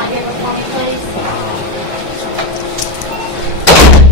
right here before me, please?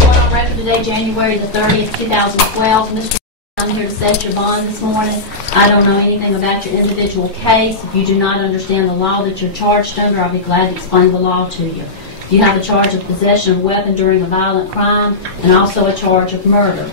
Going on record today, January the 30th, 2012. Mr. I'm here to set your bond this morning. I don't know anything about your individual case. If you do not understand the law that you're charged under, I'll be glad to explain the law to you. You have a charge of possession of a weapon during a violent crime and also a charge of murder.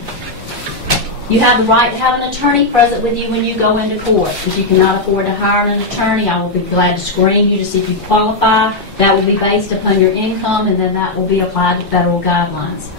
You have the right to have an attorney present with you when you go into court. If you cannot afford to hire an attorney, I will be glad to screen you to see if you qualify. That will be based upon your income, and then that will be applied to federal guidelines.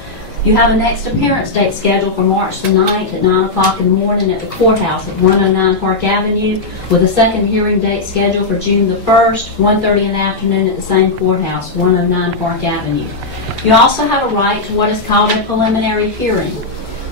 You have a next appearance date scheduled for March the 9th at 9 o'clock in the morning at the courthouse at 109 Park Avenue, with a second hearing date scheduled for June the 1st, 1:30 in the afternoon at the same courthouse, 109 Park Avenue. You also have a right to what is called a preliminary hearing.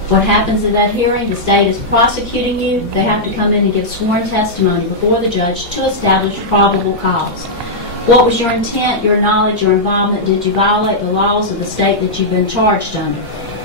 What happens in that hearing, the state is prosecuting you. They have to come in and give sworn testimony before the judge to establish probable cause. What was your intent, your knowledge, your involvement? Did you violate the laws of the state that you've been charged under?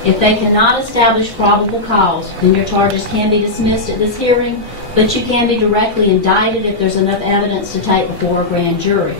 If they cannot establish probable cause, then your charges can be dismissed at this hearing, but you can be directly indicted if there's enough evidence to take before a grand jury.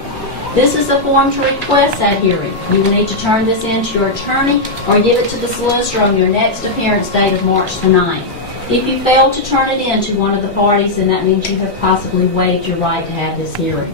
This is the form to request that hearing. You will need to turn this in to your attorney or give it to the solicitor on your next appearance date of March the 9th. If you fail to turn it in to one of the parties, then that means you have possibly waived your right to have this hearing.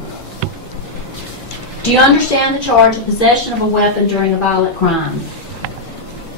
Do you understand the charge of possession of a weapon during a violent crime?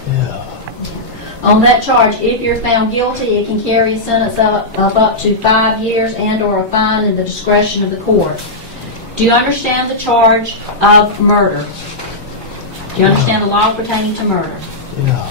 Yeah. On that charge, if you're found guilty, it can carry a sentence of up to 5 years and or a fine in the discretion of the court. Do you understand the charge of murder? Do you understand the law pertaining to murder? Yeah.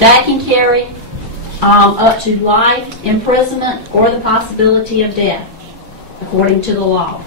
That can carry up to life, imprisonment, or the possibility of death, according to the law.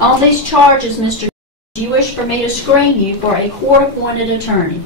On these charges, Mr. Do you wish for me to screen you for a court-appointed attorney?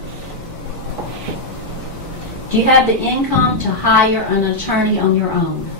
Do you have the income to hire an attorney on your own?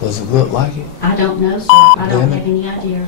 Does it look like it? I don't know, sir. I don't have any idea.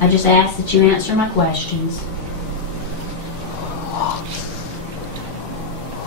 I just ask that you answer my questions.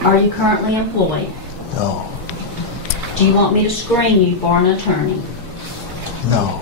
Are you currently employed? No. Do you want me to screen you for an attorney? No.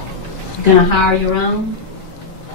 You going to hire your own?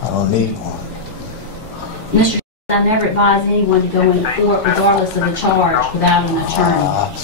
I don't need one. Mr. I never advise anyone to go into court regardless of the charge without an attorney.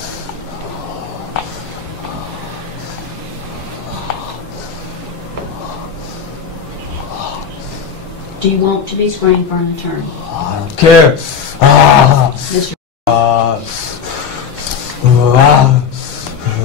Do you want to be screened for an attorney? I don't care. Mr.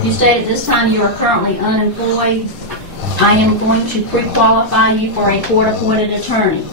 You state at this time you are currently unemployed. I am going to pre-qualify you for a court-appointed attorney.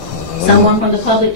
Someone from the public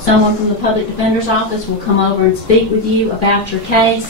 Someone from the public defender's office will come over and speak with you about your case.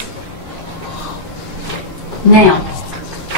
Now,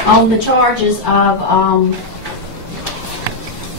on the charges of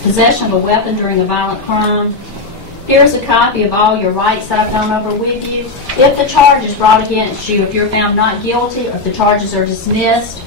possession of a weapon during a violent crime, here's a copy of all your rights that I've gone over with you. If the charge is brought against you, if you're found not guilty, or if the charges are dismissed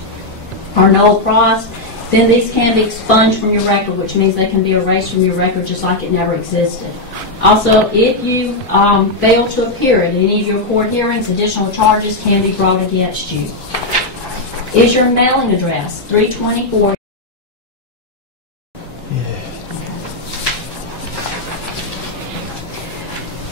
or no pros, then these can be expunged from your record, which means they can be erased from your record just like it never existed. Also, if you fail to appear at any of your court hearings, additional charges can be brought against you. Is your mailing address 324?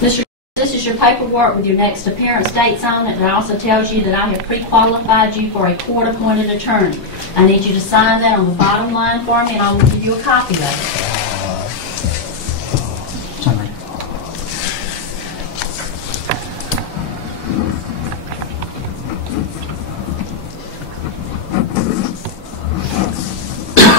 Mr. This is your paperwork with your next appearance dates on it. It also tells you that I have pre-qualified you for a court-appointed attorney. I need you to sign that on the bottom line for me, and I will give you a copy of it.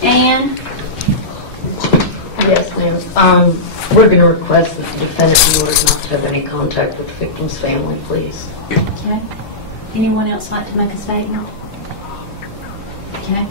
Ann? Yes, ma'am. We're going to request that the defendant be ordered not to have any contact with the victim's family, please. Okay. Anyone else like to make a statement? Okay.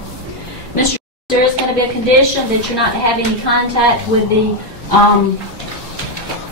Mr. There is going to be a condition that you're not to have any contact with the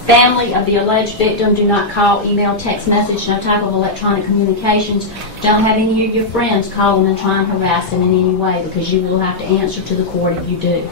family of the alleged victim. Do not call, email, text message, no type of electronic communications. Don't have any of your friends call them and try and harass them in any way, because you will have to answer to the court if you do.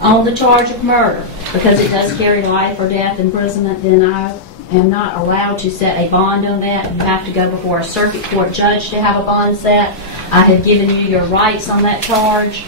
On the charge of murder, because it does carry life or death imprisonment, then I am not allowed to set a bond on that. You have to go before a circuit court judge to have a bond set. I have given you your rights on that charge.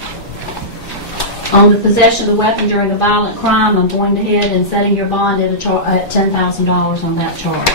On the possession of the weapon during a violent crime, I'm going ahead and setting your bond at $10,000 on that charge.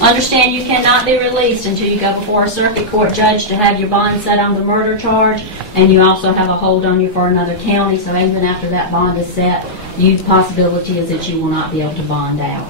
Understand you cannot be released until you go before a circuit court judge to have your bond set on the murder charge, and you also have a hold on you for another county, so even after that bond is set, the possibility is that you will not be able to bond out.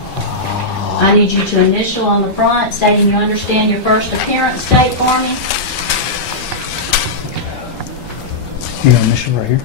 I need you to initial on the front stating you understand your first appearance date for me. You got initial right here.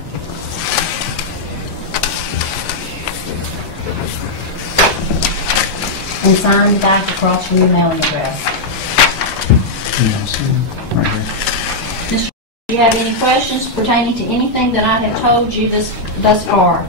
And sign the back across from your mailing address. Right here. Mr. Do you have any questions pertaining to anything that I have told you thus far?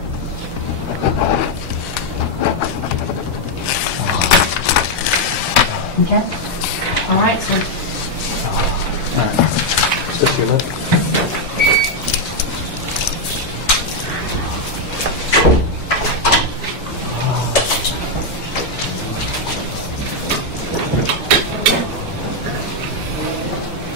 Okay. All right, sir. All right. Is this your left?